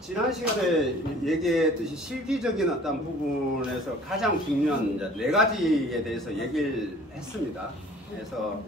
지난 시간에 얘기했듯이 실기적인 어떤 부분에서 가장 중요한 이제 4가지에 대해서 얘기를 했습니다. 그래서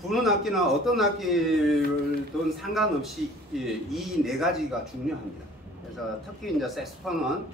부는 악기나 어떤 악기든 상관없이 이 4가지가 중요합니다. 그래서 특히 이제 색소폰은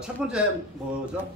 첫 번째 뭐죠?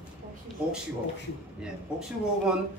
복식호흡. 예, 복식호흡은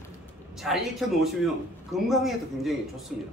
잘 익혀 놓으시면 건강에도 굉장히 좋습니다.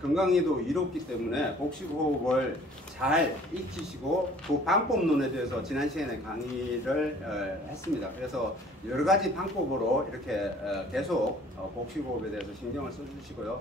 건강에도 이롭기 때문에 복식호흡을 잘 익히시고 그 방법론에 대해서 지난 시간에 강의를 했습니다. 그래서 여러 가지 방법으로 이렇게 계속 복식호흡에 대해서 신경을 써주시고요.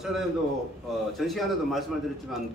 전에도 전 시간에도 말씀을 드렸지만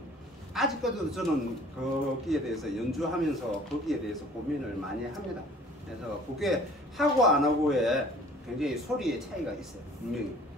아직까지도 저는 거기에 대해서 연주하면서 거기에 대해서 고민을 많이 합니다. 그래서 그게 하고 안 하고에 굉장히 소리의 차이가 있어요.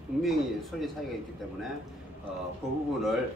분명히 소리의 차이가 있기 때문에 그 부분을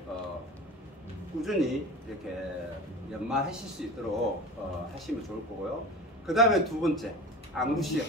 꾸준히 이렇게 연마하실 수 있도록 하시면 좋을 거고요. 그 다음에 두 번째, 앙부시어.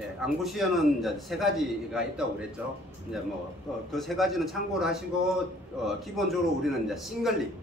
예, 앙부시어는 이제 3가지가 있다고 그랬죠. 이제 뭐 그 3가지는 참고를 하시고 기본적으로 우리는 이제 싱글립.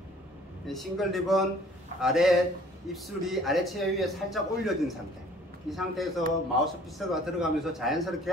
싱글립은 아래 입술이 아래 치아 위에 살짝 올려진 상태. 이 상태에서 마우스피스가 들어가면서 자연스럽게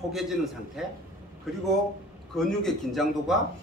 포개지는 상태. 그리고 근육의 긴장도가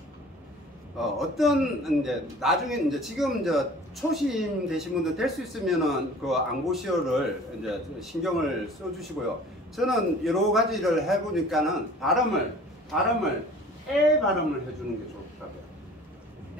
어떤 이제 나중에 이제 지금 이제 초심 되신 분들 될 수 있으면은 그 앙보시어를 이제 신경을 써주시고요. 저는 여러 가지를 해보니까는 발음을 에 발음을 해주는 게 좋을 것 같아요.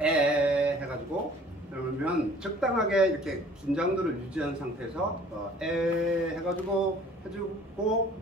에 해가지고 그러면 적당하게 이렇게 긴장도를 유지한 상태에서 에 해가지고 해주고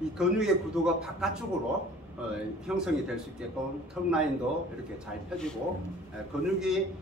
이 근육의 구도가 바깥쪽으로 형성이 될 수 있게끔 턱 라인도 이렇게 잘 펴지고 근육이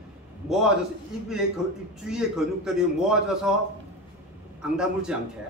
모아져서 입 주위의 근육들이 모아져서 앙다물지 않게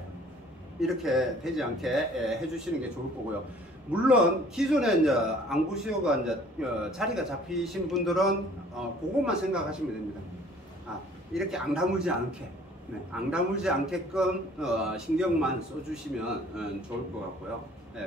이렇게 되지 않게 해주시는 게 좋을 거고요. 물론 기존에 이제 앙부시어가 이제 자리가 잡히신 분들은 그것만 생각하시면 됩니다. 이렇게 앙다물지 않게, 앙다물지 않게끔 신경만 써주시면 좋을 것 같고요.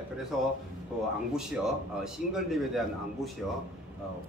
그래서 그 앙부시어, 싱글립에 대한 앙부시어,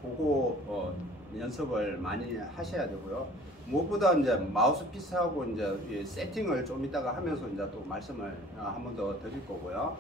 그거 연습을 많이 하셔야 되고요. 무엇보다 이제 마우스피스하고 이제 세팅을 좀 이따가 하면서 이제 또 말씀을 한 번 더 드릴 거고요.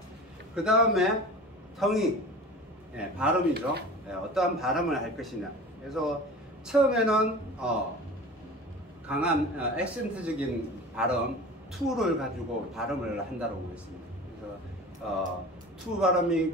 그 다음에 텅잉, 발음이죠. 어떠한 발음을 할 것이냐. 그래서 처음에는 강한 액센트적인 발음, 투를 가지고 발음을 한다고 했습니다. 그래서 투 발음이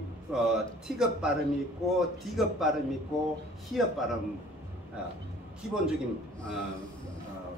티급 발음이 있고 디급 발음이 있고 히읗 발음, 기본적인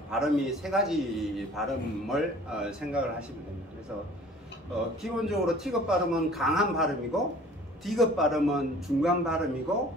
발음이 3가지 발음을 생각을 하시면 됩니다. 그래서 기본적으로 티급 발음은 강한 발음이고 디급 발음은 중간 발음이고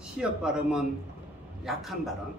히읗 발음은 약한 발음,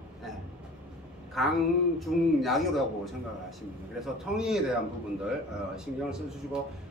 강, 중, 약이라고 생각을 하시면 됩니다. 그래서 텅잉에 대한 부분들 신경을 써주시고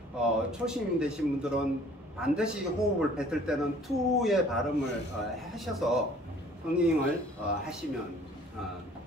초심 되신 분들은 반드시 호흡을 뱉을 때는 투의 발음을 하셔서 텅잉을 하시면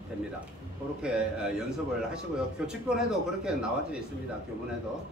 됩니다. 그렇게 연습을 하시고요. 교칙본에도 그렇게 나와져 있습니다. 교본에도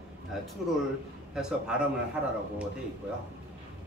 투를 해서 발음을 하라고 되어 있고요.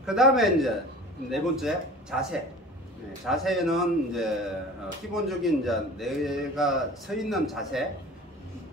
그 다음에 이제 4번째, 자세. 자세는 이제 기본적인 이제 내가 서 있는 자세,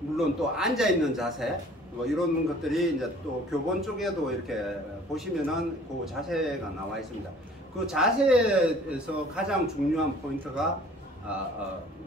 물론 또 앉아 있는 자세, 뭐 이런 것들이 이제 또 교본 쪽에도 이렇게 보시면은 그 자세가 나와 있습니다. 그 자세에서 가장 중요한 포인트가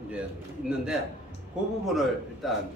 이제 있는데 그 부분을 일단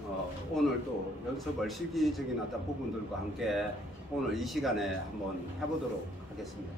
오늘 또 연습을 실기적인 어떤 부분들과 함께 오늘 이 시간에 한번 해보도록 하겠습니다.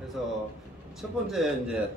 그래서 첫 번째 이제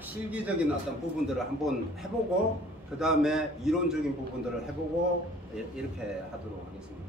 실기적인 어떤 부분들을 한번 해보고 그 다음에 이론적인 부분들을 해보고 이렇게 하도록 하겠습니다.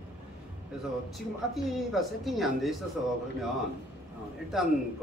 그래서 지금 악기가 세팅이 안 돼 있어서 그러면 일단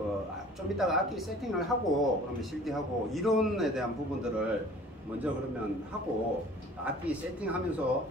좀 이따가 악기 세팅을 하고 그러면 실기하고 이론에 대한 부분들을 먼저 그러면 하고 악기 세팅하면서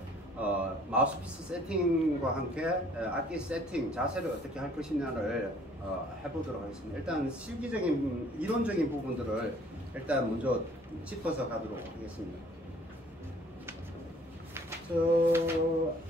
마우스피스 세팅과 함께 악기 세팅 자세를 어떻게 할 것이냐를 해보도록 하겠습니다. 일단 실기적인 이론적인 부분들을 일단 먼저 짚어서 가도록 하겠습니다.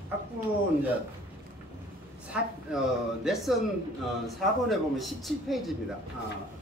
악부 이제 레슨 4번에 보면 17페이지입니다.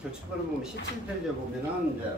교칙본에 보면 17페이지에 보면은 이제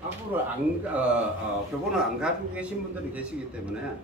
교본을 안 가지고 계신 분들이 계시기 때문에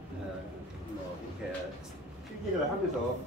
뭐 이렇게 필기를 하면서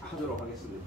하도록 하겠습니다.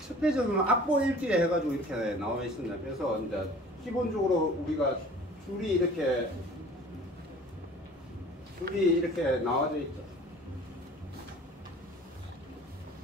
첫 페이지 보면 악보 읽기에 해가지고 이렇게 나와 있습니다. 그래서 이제 기본적으로 우리가 줄이 이렇게 나와져 있죠.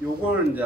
요걸 이제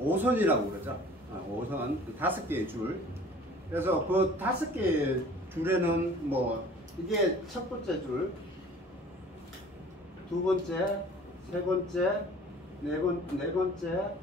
5선이라고 그러죠. 5선 5개의 줄. 그래서 그 5개의 줄에는 뭐 이게 첫 번째 줄, 두 번째, 세 번째, 네 번째,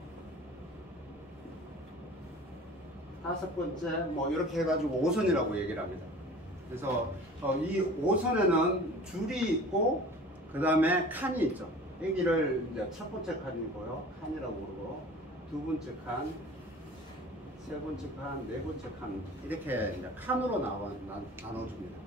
다섯 번째, 뭐 이렇게 해가지고 5선이라고 얘기를 합니다. 그래서 이 5선에는 줄이 있고 그 다음에 칸이 있죠. 여기를 이제 첫 번째 칸이고요, 칸이라고 그러고, 두 번째 칸, 세 번째 칸, 네 번째 칸, 이렇게 이제 칸으로 나눠줍니다.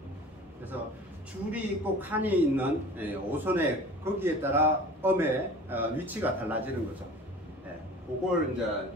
그래서 줄이 있고 칸이 있는 5선의 거기에 따라 음의 위치가 달라지는 거죠. 그걸 이제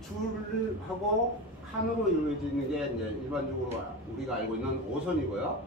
줄하고 칸으로 이루어지는 게 이제 일반적으로 우리가 알고 있는 5선이고요.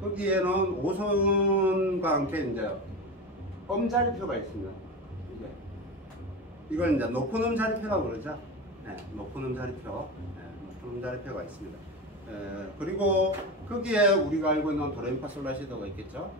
거기에는 5선과 함께 이제 음자리표가 있습니다. 이걸 이제 높은 음자리표라고 그러죠. 높은 음자리표, 높은 음자리표가 있습니다. 그리고 거기에 우리가 알고 있는 도레미파솔라시도가 있겠죠.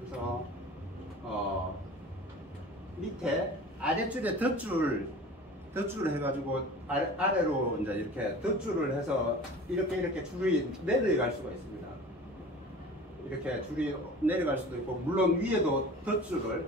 그래서 밑에 아랫줄에 덧줄 해가지고 아래로 이제 이렇게 덧줄을 해서 이렇게 줄이 내려갈 수가 있습니다. 이렇게 줄이 내려갈 수도 있고, 물론 위에도 덧줄을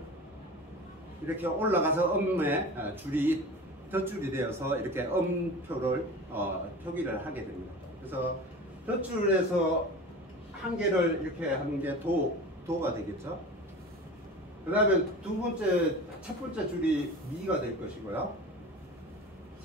이렇게 올라가서 음에 줄이 덧줄이 되어서 이렇게 음표를 표기를 하게 됩니다. 그래서 덧줄에서 한 개를 이렇게 하는 게 도가 되겠죠. 그 다음에 첫 번째 줄이 미가 될 것이고요.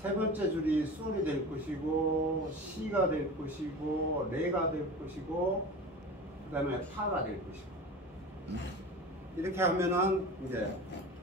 세 번째 줄이 솔이 될 것이고, 시가 될 것이고, 레가 될 것이고, 그 다음에 파가 될 것이고. 이렇게 하면은 이제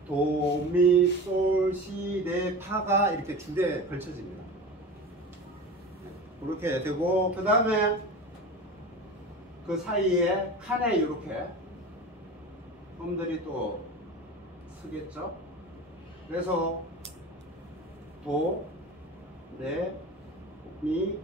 도, 미, 솔, 시, 레, 파가 이렇게 줄에 걸쳐집니다. 그렇게 되고, 그 다음에 그 사이에 칸에 이렇게 음들이 또 쓰겠죠. 그래서 도, 레, 미,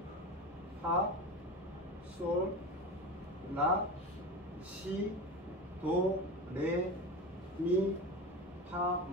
파, 솔, 라, 시, 도, 레, 미, 파,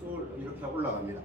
솔 이렇게 올라갑니다.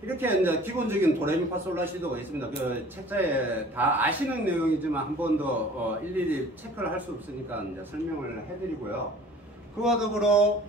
이렇게 이제 기본적인 도레미파솔라시도가 있습니다. 그 책자에 다 아시는 내용이지만 한 번 더 일일이 체크를 할 수 없으니까 이제 설명을 해드리고요. 그와 더불어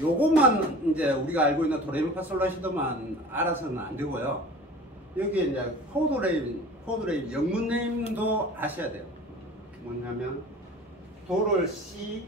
요것만 이제 우리가 알고 있는 도레미파솔라시도만 알아서는 안 되고요. 여기에 이제 코드레임 영문 네임도 아셔야 돼요. 뭐냐면 도를 C,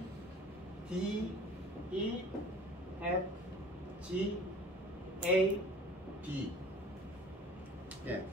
D, E, F, G, A, B.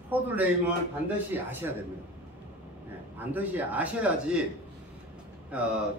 코드 네임을 반드시 아셔야 됩니다. 반드시 아셔야지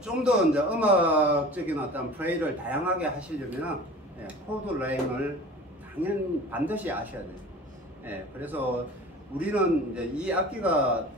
좀 더 이제 음악적인 어떤 플레이를 다양하게 하시려면 코드 네임을 당연히 반드시 아셔야 돼요. 그래서 우리는 이제 이 악기가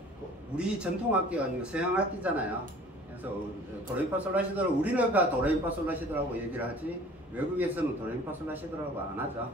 우리 전통 악기가 아니고 서양 악기잖아요. 그래서 도레미파솔라시도를 우리는 도레미파솔라시도라고 얘기를 하지 외국에서는 도레미파솔라시도라고 안 하죠.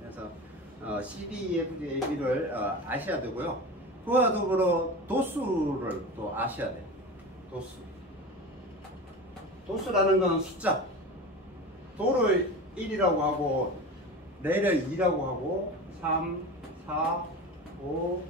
그래서 C, D, E, F, G, A, B를 아셔야 되고요. 그와 더불어 도수를 또 아셔야 돼요. 도수라는 건 숫자. 도를 1이라고 하고 레를 2라고 하고 3, 4, 5,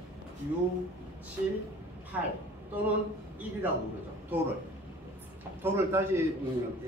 6, 7, 8 또는 1이라고 그러죠. 도를 다시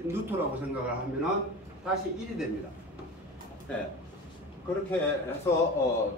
누트라고 생각을 하면은 다시 1이 됩니다. 그렇게 해서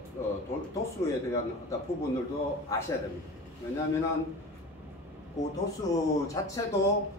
도수에 대한 어떤 부분들도 아셔야 됩니다. 왜냐하면은 그 도수 자체도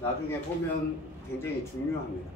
나중에 보면 굉장히 중요합니다.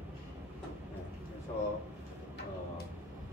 그래서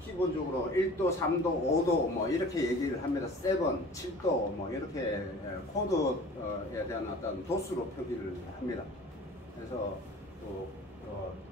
기본적으로 1도, 3도, 5도 뭐 이렇게 얘기를 합니다. 7, 7도 뭐 이렇게 코드에 대한 어떤 도수로 표기를 합니다. 그래서 또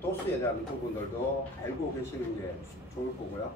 도수에 대한 부분들도 알고 계시는 게 좋을 거고요.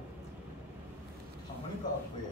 하모니카 악보에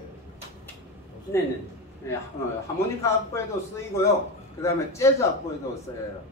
네네. 예, 하모니카 악보에도 쓰이고요. 그 다음에 재즈 악보에도 쓰여요.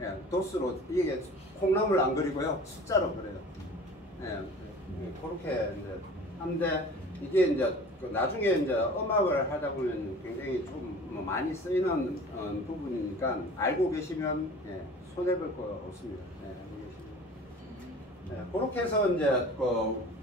예, 도수로 이게 콩나물 안 그리고요, 숫자로 그려요. 예, 그렇게 이제 하는데 이게 이제 나중에 이제 음악을 하다 보면 굉장히 좀뭐 많이 쓰이는 부분이니까 알고 계시면 예, 손해볼 거 없습니다. 예, 알고 계시면. 예, 그렇게 해서 이제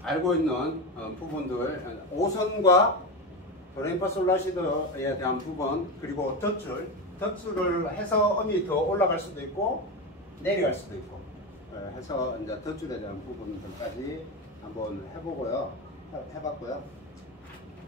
알고 있는 부분들 5선과 도레미파솔라시도에 대한 부분, 그리고 덧줄을 해서 음이 더 올라갈 수도 있고 내려갈 수도 있고 해서 이제 덧줄에 대한 부분들까지 한번 해봤고요.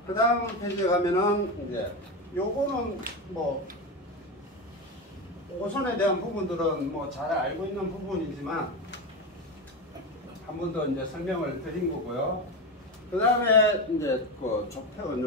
그 다음 페이지에 가면은 이제 요거는 뭐 5선에 대한 부분들은 뭐 잘 알고 있는 부분이지만 한 번 더 이제 설명을 드린 거고요. 그 다음에 이제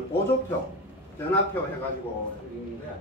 보조표, 변화표 해가지고 있는데,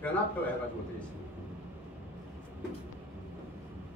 변화표 해가지고 되어 있습니다.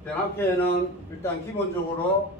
변화표에는 일단 기본적으로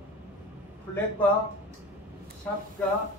플랫과 샵과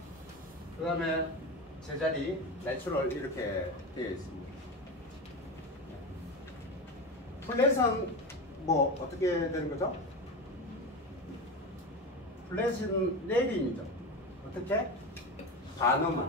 그 다음에 제자리, 내추럴 이렇게 되어 있습니다. 플랫은 뭐 어떻게 되는 거죠? 플랫은 내림이죠. 어떻게? 반음을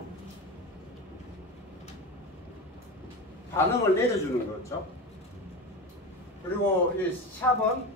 내려주는 거죠. 그리고 이 샵은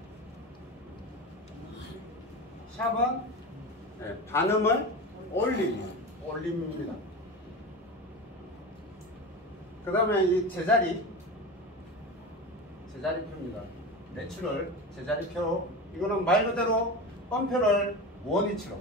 네, 반음을 올립니다. 그 다음에 이 제자리표입니다. 내추럴 제자리표, 이거는 말 그대로 음표를 원위치로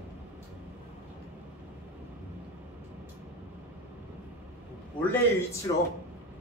원래의 위치로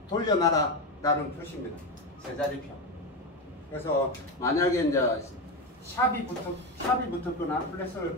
돌려놔라라는 표시입니다. 제자리표. 그래서 만약에 이제 샵이 붙었거나 플랫을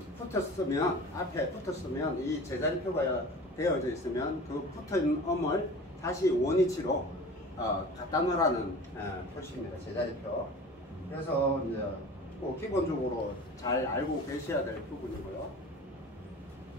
앞에 붙었으면 이 제자리표가 되어져 있으면 그 붙은 음을 다시 원위치로 갖다 놓으라는 표시입니다. 제자리표. 그래서 이제 꼭 기본적으로 잘 알고 계셔야 될 부분이고요.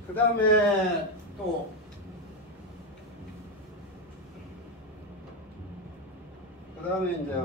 그 다음에 또 이제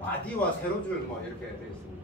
마디와 세로줄 뭐 이렇게 되어 있습니다.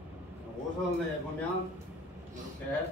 5선에 보면 이렇게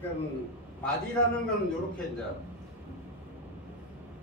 그럼 마디라는 건 이렇게 이제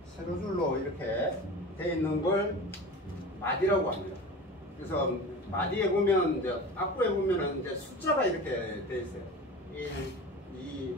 세로줄로 이렇게 되어 있는 걸 마디라고 합니다. 그래서 마디에 보면 이제 악보에 보면은 이제 숫자가 이렇게 되어 있어요. 1, 2,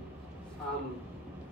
3,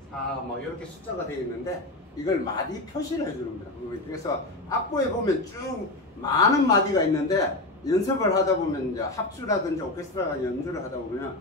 4 뭐 이렇게 숫자가 되어 있는데 이걸 마디 표시를 해주는 겁니다. 그래서 악보에 보면 쭉 많은 마디가 있는데 연습을 하다 보면 이제 합주라든지 오케스트라 연주를 하다 보면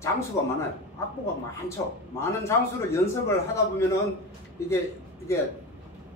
장수가 많아요. 악보가 많죠. 많은 장수를 연습을 하다 보면은 이게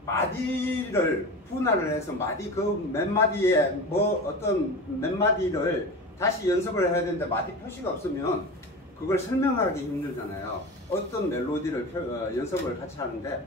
마디를 분할을 해서 마디 그 몇 마디에 뭐 어떤 몇 마디를 다시 연습을 해야 되는데 마디 표시가 없으면 그걸 설명하기 힘들잖아요. 어떤 멜로디를 연습을 같이 하는데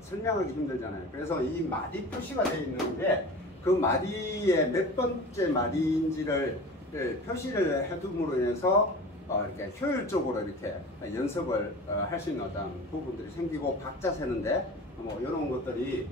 설명하기 힘들잖아요. 그래서 이 마디 표시가 되어 있는데 그 마디의 몇 번째 마디인지를 표시를 해둠으로 인해서 이렇게 효율적으로 이렇게 연습을 할 수 있는 어떤 부분들이 생기고 박자 세는데 뭐 이런 것들이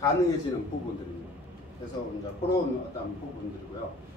가능해지는 부분들입니다. 그래서 이제 그런 어떤 부분들이고요.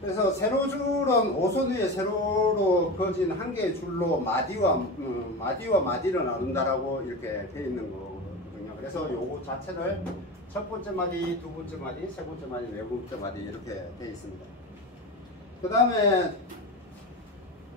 그래서 세로줄은 5선 위에 세로로 그어진 한 개의 줄로 마디와 마디를 나눈다라고 이렇게 되어 있는 거거든요. 그래서 요거 자체를 첫 번째 마디, 두 번째 마디, 세 번째 마디, 네 번째 마디 이렇게 되어 있습니다. 그 다음에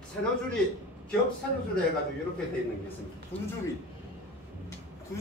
세로줄이 겹 세로줄에 해가지고 이렇게 되어 있는 게 있습니다. 두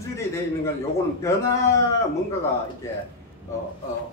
줄이 되어 있는 건 요거는 변화 뭔가가 이렇게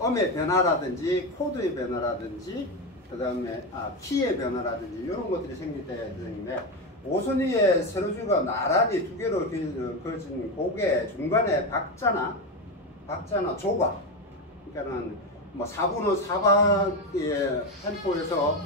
음의 변화라든지 코드의 변화라든지 그 다음에 키의 변화라든지 이런 것들이 생길 때인데 5선 위에 세로줄과 나란히 두 개로 그어진 곡의 중간에 박자나 조각, 그러니까는 뭐 4분의 4박의 템포에서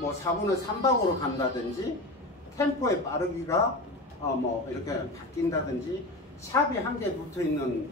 뭐 4분의 3박으로 간다든지 템포의 빠르기가 뭐 이렇게 바뀐다든지 샵이 한 개 붙어 있는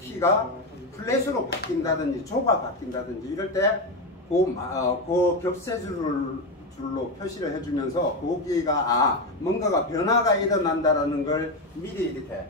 키가 플랫으로 바뀐다든지 조가 바뀐다든지 이럴 때 그 겹세줄을 줄로 표시를 해주면서 거기가 뭔가가 변화가 일어난다라는 걸 미리 이렇게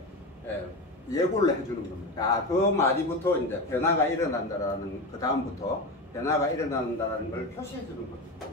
예고를 해주는 겁니다. 그 마디부터 이제 변화가 일어난다라는 그 다음부터 변화가 일어난다라는 걸 표시해주는 겁니다.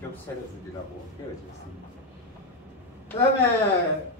겹세로줄이라고 되어져 있습니다. 그 다음에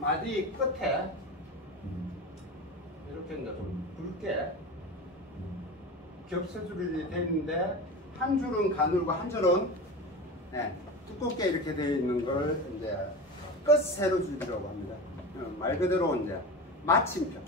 마디 끝에 이렇게 이제 좀 굵게 겹세줄이 되어 있는데 한 줄은 가늘고 한 줄은 두껍게 이렇게 되어 있는 걸 이제 끝세로줄이라고 합니다. 말 그대로 이제 마침표,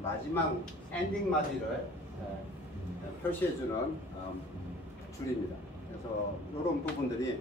마지막 엔딩 마디를 표시해주는 줄입니다. 그래서 이런 부분들이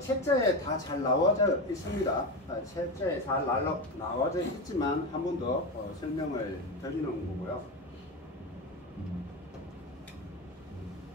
책자에 다 잘 나와져 있습니다. 책자에 잘 나와져 있지만 한 번 더 설명을 드리는 거고요.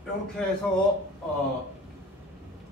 이렇게 해서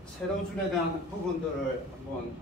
세로줄에 대한 부분들을 한번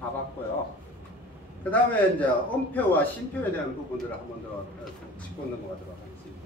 봐봤고요. 그 다음에 이제 음표와 심표에 대한 부분들을 한번 더 짚고 넘어가도록 하겠습니다.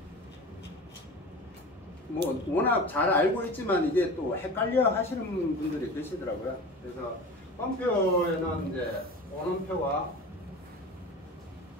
뭐 워낙 잘 알고 있지만 이게 또 헷갈려 하시는 분들이 계시더라고요. 그래서 음표에는 이제 원음표와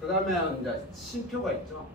그 다음에 이제 심표가 있죠.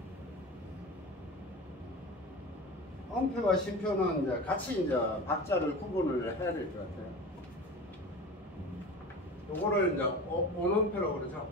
음표와 심표는 이제 같이 이제 박자를 구분을 해야 될 것 같아요. 요거를 이제 원음표라고 그러죠.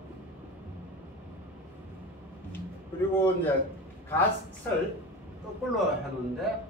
그리고 이제 갓을 거꾸로 해놓는데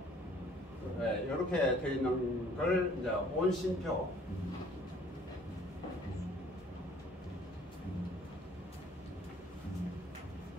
이렇게 되어 있는 걸 이제 온심표.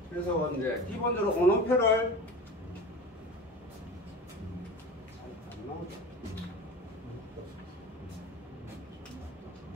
그래서 이제 기본적으로 온음표를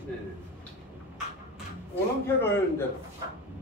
네네. 온음표를 이제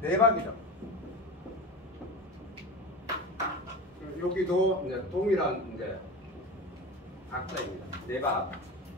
네 박이죠. 여기도 이제 동일한 이제 박자입니다. 네 박.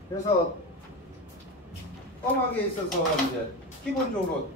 그래서 음악에 있어서 이제 기본적으로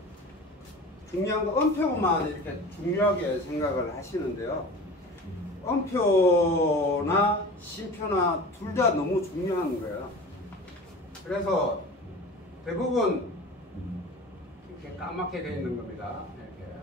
중요한 거 음표만 이렇게 중요하게 생각을 하시는데요. 음표나 심표나 둘 다 너무 중요한 거예요. 그래서 대부분 이렇게 까맣게 되어 있는 겁니다. 이렇게.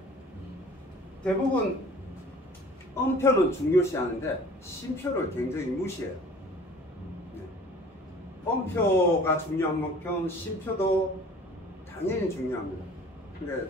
대부분 음표는 중요시하는데 심표를 굉장히 무시해요. 음표가 중요한 만큼 심표도 당연히 중요합니다. 근데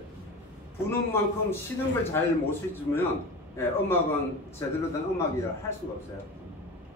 부는 만큼 쉬는 걸 잘 못 쉬주면 음악은 제대로 된 음악이라 할 수가 없어요.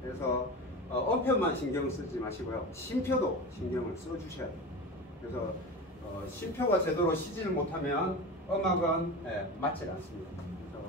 그래서 음표만 신경 쓰지 마시고요. 심표도 신경을 써주셔야 돼요. 그래서 심표가 제대로 쉬지를 못하면 음악은 맞지 않습니다. 그래서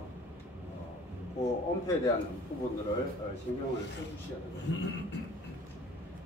그 음표에 대한 부분들을 신경을 써주셔야 돼요.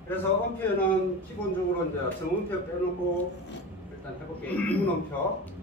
그래서 음표는 기본적으로 이제 정음표 빼놓고 일단 해볼게요. 이분음표.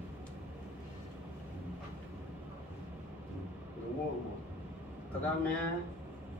그 다음에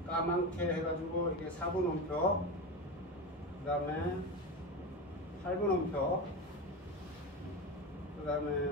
까맣게 해가지고 이게 4분음표, 그 다음에 8분음표, 그 다음에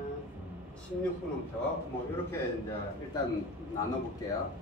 16분음표, 뭐 이렇게 이제 일단 나눠볼게요.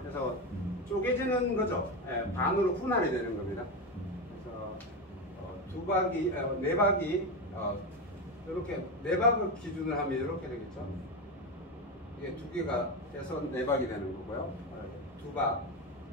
그래서 쪼개지는 거죠. 반으로 분할이 되는 겁니다. 그래서 두 박이, 네 박이 이렇게 네 박을 기준으로 하면 이렇게 되겠죠. 이게 두 개가 돼서 네 박이 되는 거고요. 두 박.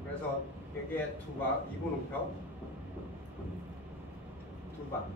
그래서 이게 두 박, 2분음표. 두 박.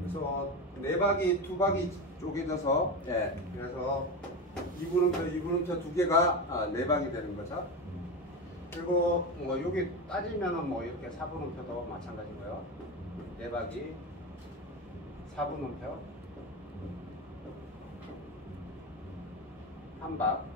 그래서 네 박이, 두 박이 쪼개져서, 그래서 2분음표 두 개가 네 박이 되는 거죠. 그리고 뭐 여기 따지면은 뭐 이렇게 4분음표도 마찬가지고요. 네 박이 4분음표 한 박.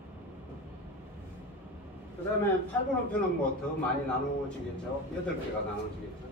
그 다음에 8분음표는 뭐 더 많이 나누어지겠죠. 8개가 나누어지겠죠.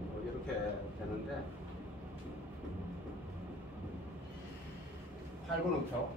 뭐 이렇게 되는데 8분음표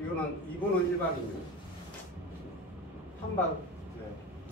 이거는 2분의 1박입니다. 한 박,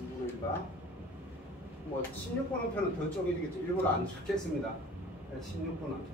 2분의 1박. 뭐 16분 음표는 더 쪼개지겠죠. 일부러 안 적겠습니다. 16분 음표.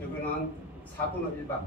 여기는 4분의 1박.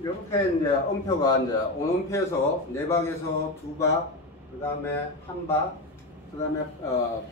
이렇게 이제 음표가 이제 온음표에서 4박에서 2박, 그 다음에 1박, 그 다음에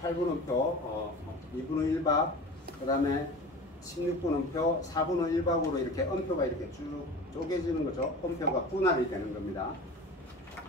8분음표, 2분의 1박, 그 다음에 16분음표, 4분의 1박으로 이렇게 음표가 이렇게 쭉 쪼개지는 거죠. 음표가 분할이 되는 겁니다.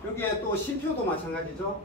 여기에 또 심표도 마찬가지죠.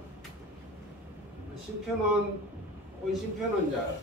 심표는, 온심표는 이제,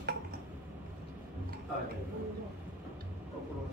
거꾸로.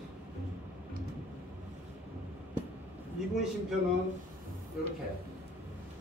2분 심표는 이렇게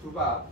2박,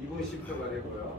2분 심표가 되고요.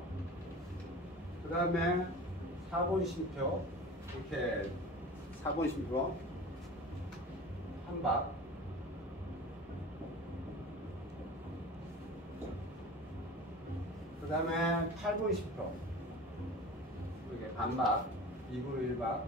그 다음에 4분 심표, 이렇게 4분 심표, 1박, 그 다음에 8분 심표, 이렇게 반박, 2분 1박,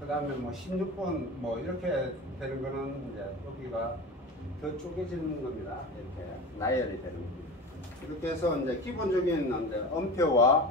그 다음에 뭐 16분 뭐 이렇게 되는 거는 이제 여기가 더 쪼개지는 겁니다. 이렇게 나열이 되는 겁니다. 이렇게 해서 이제 기본적인 음표와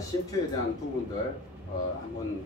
심표에 대한 부분들 한번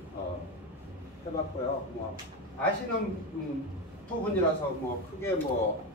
해봤고요. 뭐 아시는 부분이라서 뭐 크게 뭐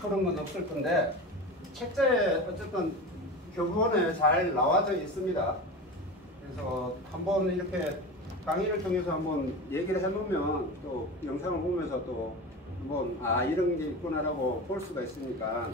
그런 건 없을 건데 책자에 어쨌든 교본에 잘 나와져 있습니다. 그래서 한번 이렇게 강의를 통해서 한번 얘기를 해보면 또 영상을 보면서 또 한번 이런 게 있구나라고 볼 수가 있으니까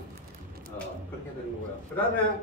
그렇게 되는 거고요. 그 다음에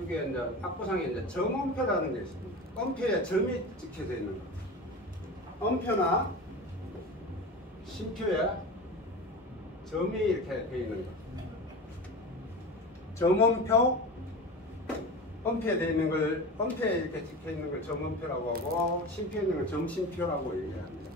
여기에 이제 악보상에 이제 점음표라는 게 있습니다. 음표에 점이 찍혀져 있는 거. 음표나 심표에 점이 이렇게 되어 있는 거. 점음표, 음표에 되어 있는 걸, 음표에 이렇게 찍혀 있는 걸 점음표라고 하고, 심표에 있는 걸 점심표라고 얘기를 합니다.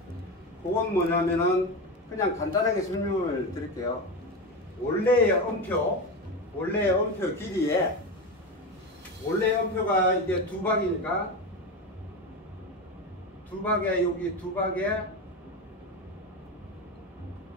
그건 뭐냐면은, 그냥 간단하게 설명을 드릴게요. 원래의 음표 길이에, 원래의 음표가 이게 2박이니까, 2박에, 여기 2박에,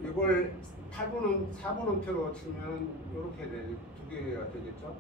이걸 4분 음표로 치면, 이렇게 두 개가 되겠죠?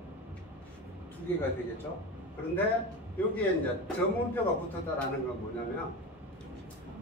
2개가 되겠죠? 그런데 여기에 이제 점음표가 붙었다라는 건 뭐냐면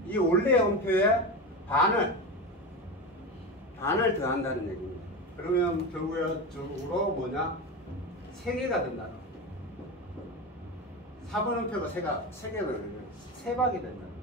이 원래 음표에 반을 더한다는 얘기입니다. 그러면 결국적으로 뭐냐? 3개가 된다는 거예요. 4분 음표가 3개가 되는 3박이 된다는 거예요.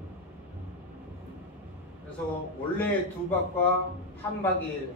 그래서 원래 2박과 1박이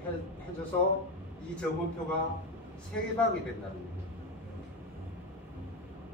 해져서 이 점음표가 3박이 된다는 거예요.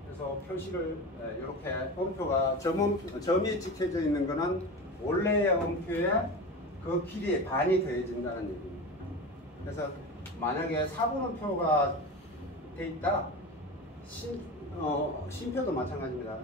그래서 표시를 이렇게 음표가 점이 찍혀져 있는 것은 원래의 음표에 그 길이의 반이 더해진다는 얘기입니다. 그래서 만약에 4분 음표가 돼 있다, 심표도 마찬가지입니다.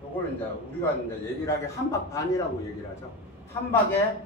이걸 이제 우리가 이제 얘기를 하게 1박 반이라고 얘기를 하죠. 1박에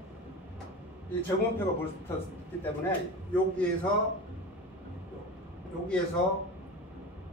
이 점음표가 붙었기 때문에 여기에서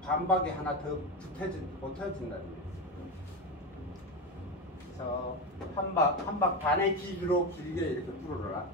반박이 하나 더 붙어진다는 거예요. 그래서 한박 반의 길이로 길게 이렇게 풀어라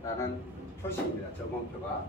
라는 표시입니다. 점음표가.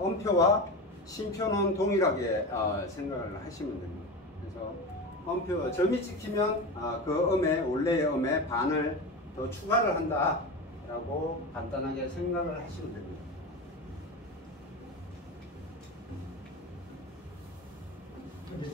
음표와 심표는 동일하게 생각을 하시면 됩니다. 그래서 점이 찍히면 그 원래의 음에 반을 더 추가를 한다 라고 간단하게 생각을 하시면 됩니다.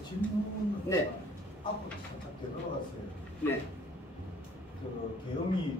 질문은 네. 앞으로 살짝 되돌아갔어요. 네. 그 계엄이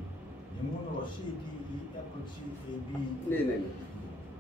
영문으로 C, D, E, F, G, A, B. 네네.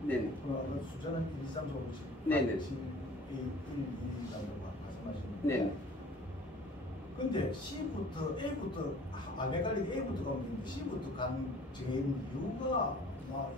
네네. 그 숫자는 1, 2, 3, 4, 5, 6, 7, 네네. 8, 7, A, 1, 2라고 말씀하시는데. 네네. 근데 C부터 A부터 헷갈리게 A부터 가면 되는데 C부터 간 정해진 이유가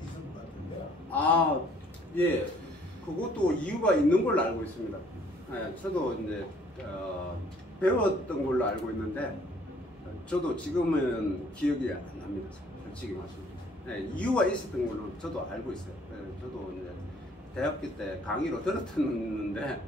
있을 것 같은데. 예. 그것도 이유가 있는 걸로 알고 있습니다. 네, 저도 이제 배웠던 걸로 알고 있는데 저도 지금은 기억이 안 납니다. 솔직히 말씀드리면. 네, 이유가 있었던 걸로 저도 알고 있어요. 네, 저도 이제 대학교 때 강의로 들었었는데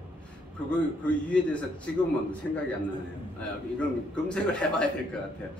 그 이유에 대해서 지금은 생각이 안 나네요. 이건 검색을 해봐야 될 것 같아요.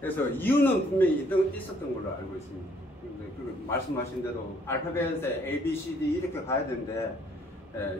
그래서 이유는 분명히 있었던 걸로 알고 있습니다. 근데 그 말씀하신 대로 알파벳에 A, B, C, D 이렇게 가야 되는데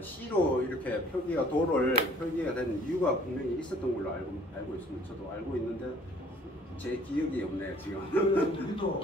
C로 이렇게 표기가 된 이유가 분명히 있었던 걸로 알고 있습니다. 저도 알고 있는데 제 기억이 없네요 지금. 우리도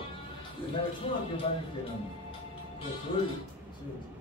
옛날에 초등학교 다닐 때는 그걸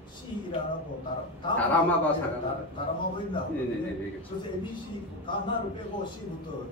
C라고 다라마바 다라마바 있나? 네네네. 그래서 ABC 하나를 빼고 C부터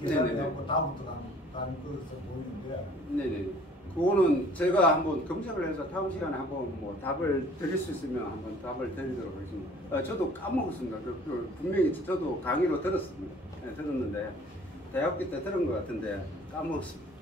네네네. 계산해갖고 다음부터 가는 것을 보이는데. 네네. 그거는 제가 한번 검색을 해서 다음 시간에 한번 뭐 답을 드릴 수 있으면 한번 답을 드리도록 하겠습니다. 저도 까먹었습니다. 분명히 저도 강의로 들었습니다. 들었는데 대학교 때 들은 것 같은데 까먹었습니다.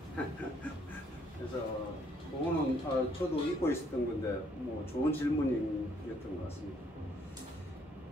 그래서 그거는 저도 잊고 있었던 건데 뭐 좋은 질문이었던 것 같습니다.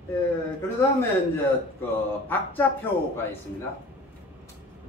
그 다음에 이제 그 박자표가 있습니다.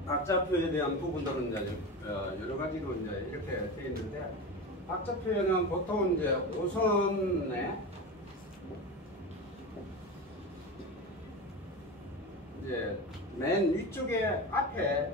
박자표에 대한 부분들은 이제 여러 가지로 이제 이렇게 되어 있는데 박자표에는 보통 이제 오선에 이제 맨 위쪽에 앞에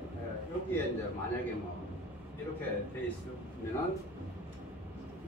여기에 이제 만약에 뭐 이렇게 돼 있으면은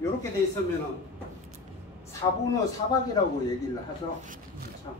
이렇게 돼 있으면은 4분의 4박이라고 얘기를 하죠. 그렇죠?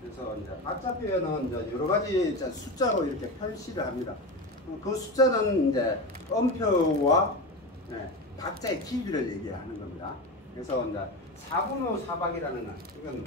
그래서 이제 박자표에는 이제 여러 가지 이제 숫자로 이렇게 표시를 합니다. 그 숫자는 이제 음표와 박자의 길이를 얘기하는 겁니다. 그래서 이제 4분의 4박이라는 건 이건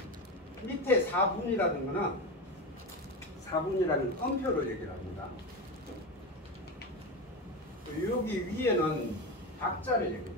밑에 4분이라는 거는 4분이라는 음표를 얘기를 합니다. 여기 위에는 박자를 얘기합니다.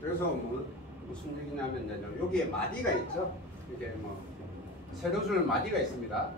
그래서 뭐 무슨 얘기냐면 이제 여기에 마디가 있죠. 이게 뭐 세로줄 마디가 있습니다.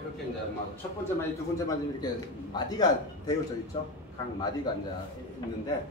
이렇게 이제 뭐 첫 번째 마디, 두 번째 마디 이렇게 마디가 되어져 있죠. 각 마디가 이제 있는데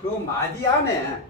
그 마디 안에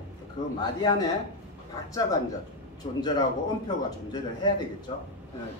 박자가 이제 존재하고 음표가 존재를 해야 되겠죠.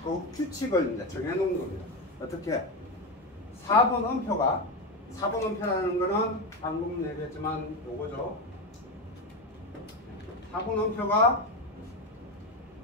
그 규칙을 이제 정해놓은 겁니다. 어떻게? 4번 음표라는 거는 방금 얘기했지만 요거죠. 4번 음표가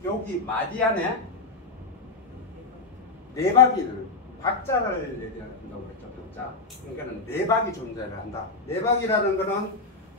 여기 마디 안에 네 바퀴를 박자를 얘기한다고 했죠. 박자. 그러니까는 네 박이 존재를 한다. 네 박이라는 거는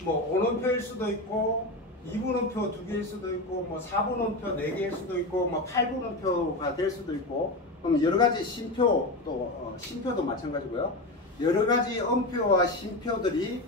뭐 5음표일 수도 있고 2분음표 2개일 수도 있고 뭐 4분음표 4개일 수도 있고 뭐 8분음표가 될 수도 있고 그럼 여러 가지 심표도 마찬가지고요. 여러 가지 음표와 심표들이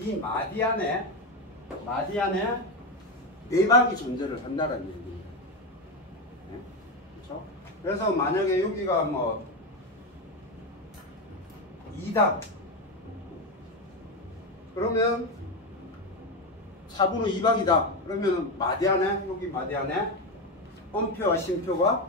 이 마디 안에 네 박이 존재를 한다는 얘기입니다. 네? 그렇죠? 그래서 만약에 여기가 뭐 2단 그러면 4분의 2박이다. 그러면 여기 마디 안에 음표와 심표가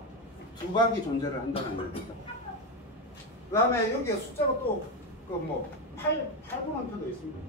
두 박이 존재를 한다는 겁니다. 그 다음에 여기에 숫자가 또 그 뭐 8분음표도 있습니다.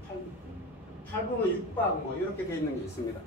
8분의 6박 뭐 이렇게 되어 있는 게 있습니다.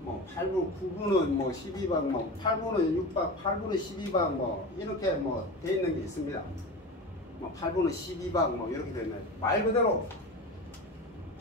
뭐 9분의 뭐 12박 뭐 8분의 6박 8분의 12박 뭐 이렇게 뭐 되어 있는 게 있습니다. 뭐 8분의 12박 뭐 이렇게 되어 있는 말 그대로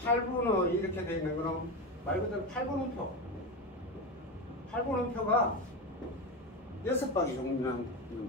8분의 이렇게 되어 있는 거는 말 그대로 8분음표가 6박이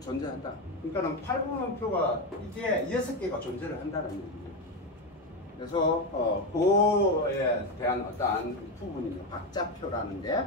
존재한다. 그러니까 8분음표가 이게 6개가 존재를 한다는 얘기예요. 그래서 그에 대한 어떠한 부분이 박자표라는 게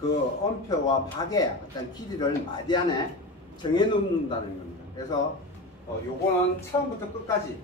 그 음표와 박의 어떤 길이를 마디 안에 정해 놓는다는 겁니다. 그래서 요거는 처음부터 끝까지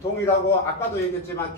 동일하고 아까도 얘기했지만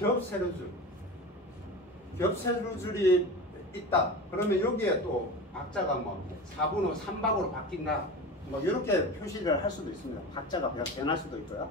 겹세로줄이 있다. 그러면 여기에 또 박자가 뭐 4분의 3박으로 바뀐다. 뭐 이렇게 표시를 할 수도 있습니다. 박자가 변할 수도 있고요.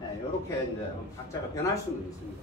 이렇게 이제 박자가 변할 수는 있습니다.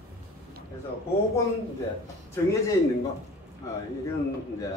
그래서 그건 이제 정해져 있는 거. 이건 이제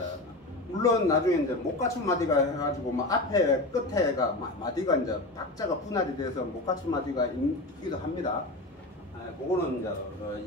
물론 나중에 이제 못 갖춘 마디가 해가지고 뭐 앞에 끝에가 마디가 이제 박자가 분할이 돼서 못 갖춘 마디가 있기도 합니다. 그거는 이제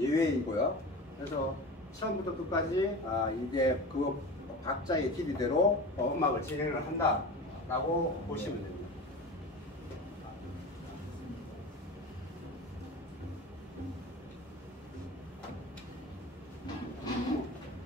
예외이고요. 그래서 처음부터 끝까지 이게 그 박자의 길이대로 음악을 진행을 한다라고 보시면 됩니다.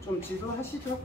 좀 지루하시죠?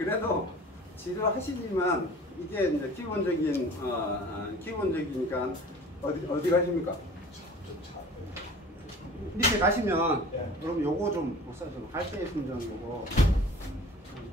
그래도 지루하시지만 이게 이제 기본적이니까 어디 가십니까? 밑에 가시면 예. 그럼 요거 좀 보세요. 좀 갈대 순정 요거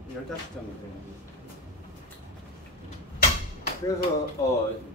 15장을 돼요. 그래서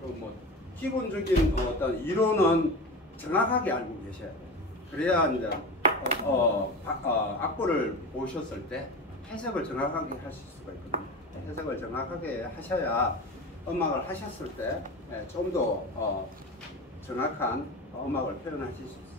뭐 기본적인 어떤 이론은 정확하게 알고 계셔야 돼요. 그래야 이제 악보를 보셨을 때 해석을 정확하게 하실 수가 있거든요. 해석을 정확하게 하셔야 음악을 하셨을 때 좀 더 정확한 음악을 표현하실 수 있습니다.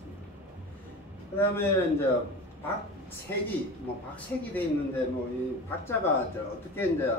그 다음에 이제 박색이 돼 있는데 뭐 이 박자가 이제 어떻게 이제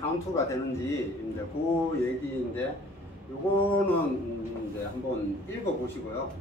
카운트가 되는지 이제 그 얘기인데 요거는 이제 한번 읽어 보시고요.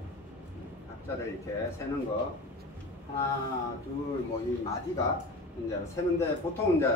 박자를 이렇게 세는 거 하나 둘 뭐 이 마디가 이제 세는데 보통 이제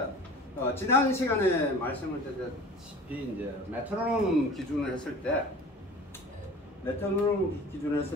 지난 시간에 말씀을 드렸다시피 이제 메트로놈 기준을 했을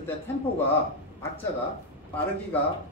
때 템포가 박자가 빠르기가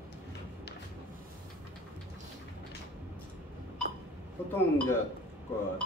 보통 이제 그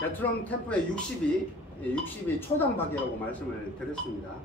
메트로놈 템포의 60이 초단박이라고 말씀을 드렸습니다.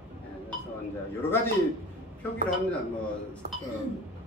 그래서 이제 여러 가지 표기를 합니다. 뭐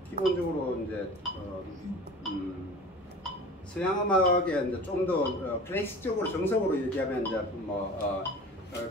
기본적으로 이제 서양 음악에 이제 좀 더 클래식적으로 정석으로 얘기하면 이제 뭐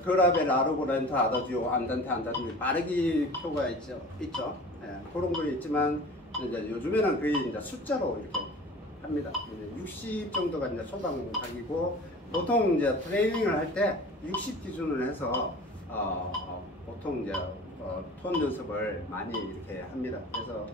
그라베 라르고 렌트 아다지오 안단테 빠르기 표가 있죠. 그런 거 있지만 이제 요즘에는 거의 이제 숫자로 이렇게 합니다. 60 정도가 이제 초단박이고 보통 이제 트레이닝을 할 때 60 기준을 해서 보통 이제 톤 연습을 많이 이렇게 합니다. 그래서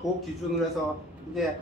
그 기준으로 해서 이게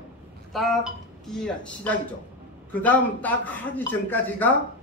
딱이 시작이죠. 그 다음 딱 하기 전까지가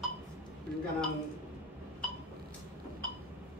그러니까는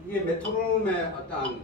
이게 메트로놈의 어떤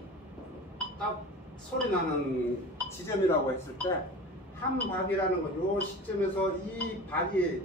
딱 소리 나는 지점이라고 했을 때 한 박이라는 건 요 시점에서 이 박이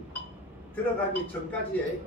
들어가기 전까지의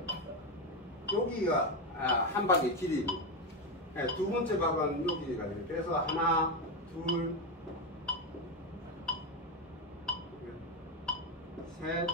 여기가 한 박의 길이입니다. 네, 두 번째 박은 여기가 돼요. 그래서 하나, 둘, 셋,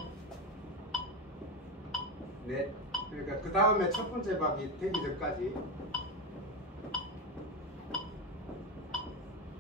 넷. 그러니까 그 다음에 첫 번째 박이 되기 전까지.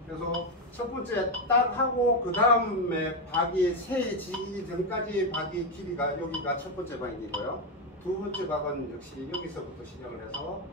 그래서 첫 번째 딱 하고 그 다음에 박이 세지기 전까지 박이 길이가 여기가 첫 번째 박이고요. 두 번째 박은 역시 여기서부터 시작을 해서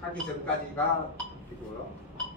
가기 전까지가 이고요.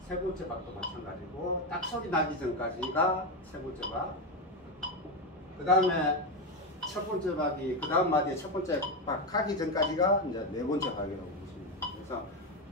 세 번째 박도 마찬가지고 딱 소리 나기 전까지가 세 번째 박. 그 다음에 첫 번째 박이 그 다음 마디에 첫 번째 박 가기 전까지가 이제 네 번째 박이라고 보시면 됩니다. 그래서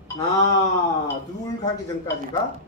하나, 둘 가기 전까지가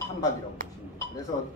한 박이라고 보시면 됩니다. 그래서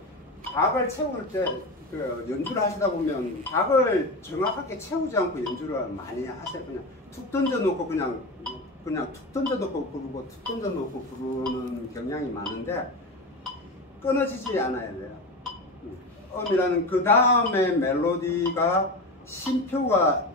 박을 채울 때 그 연주를 하시다 보면 박을 정확하게 채우지 않고 연주를 많이 하세요. 그냥 툭 던져놓고 그냥 툭 던져놓고 부르고 툭 던져놓고 부르는 경향이 많은데 끊어지지 않아야 돼요. 음이라는 그 다음에 멜로디가 심표가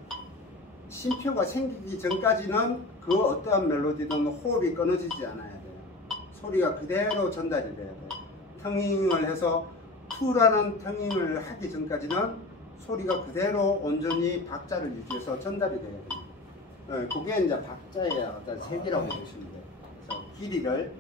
생기기 전까지는 그 어떠한 멜로디든 호흡이 끊어지지 않아야 돼요. 소리가 그대로 전달이 돼야 돼요. 텅잉을 해서 투라는 텅잉을 하기 전까지는 소리가 그대로 온전히 박자를 유지해서 전달이 돼야 됩니다. 그게 이제 박자의 어떤 색이라고 보시면 돼요. 그래서 길이를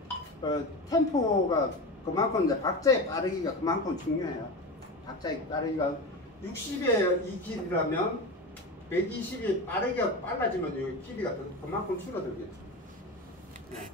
템포가 그만큼 이제 박자의 빠르기가 그만큼 중요해요. 박자의 빠르기가 60의 이 길이라면 120이 빠르기가 빨라지면 이 길이가 그만큼 줄어들겠죠. 네.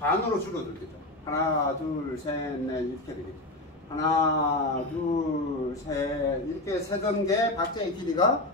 반으로 줄어들겠죠. 하나, 둘, 셋, 넷 이렇게 되겠죠. 하나, 둘, 셋 이렇게 세던 게 박자의 길이가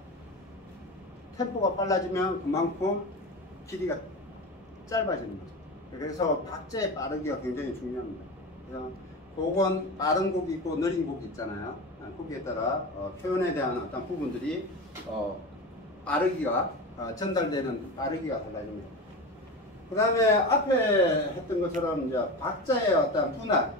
템포가 빨라지면 그만큼 길이가 짧아지는 거죠. 그래서 박자의 빠르기가 굉장히 중요합니다. 그래서 곡은 빠른 곡이 있고 느린 곡이 있잖아요. 거기에 따라 표현에 대한 어떤 부분들이 빠르기가 전달되는 빠르기가 달라집니다. 그 다음에 앞에 했던 것처럼 이제 박자의 어떤 분할,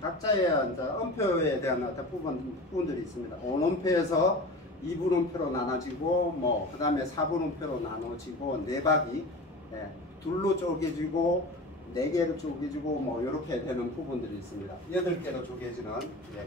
박자의 음표에 대한 어떤 부분들이 있습니다. 온음표에서 2분음표로 나눠지고, 뭐, 그 다음에 4분음표로 나눠지고, 네 박이, 둘로 쪼개지고, 4개로 쪼개지고, 뭐, 이렇게 되는 부분들이 있습니다. 8개로 쪼개지는,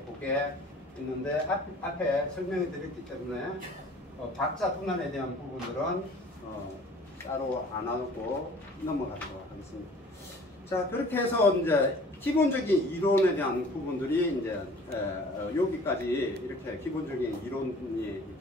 그게 있는데 앞에 설명해 드렸기 때문에 박자 분할에 대한 부분들은 따로 안 하고 넘어가도록 하겠습니다. 자, 그렇게 해서 이제 기본적인 이론에 대한 부분들이 이제 여기까지 이렇게 기본적인 이론이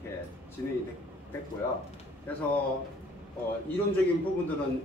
이렇게 진행이 됐고요. 그래서 이론적인 부분들은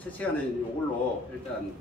제 시간에 이걸로 일단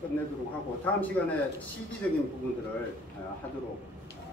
끝내도록 하고 다음 시간에 실기적인 부분들을 하도록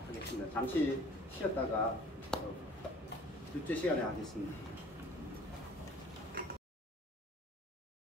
하겠습니다. 잠시 쉬었다가 둘째 시간에 하겠습니다.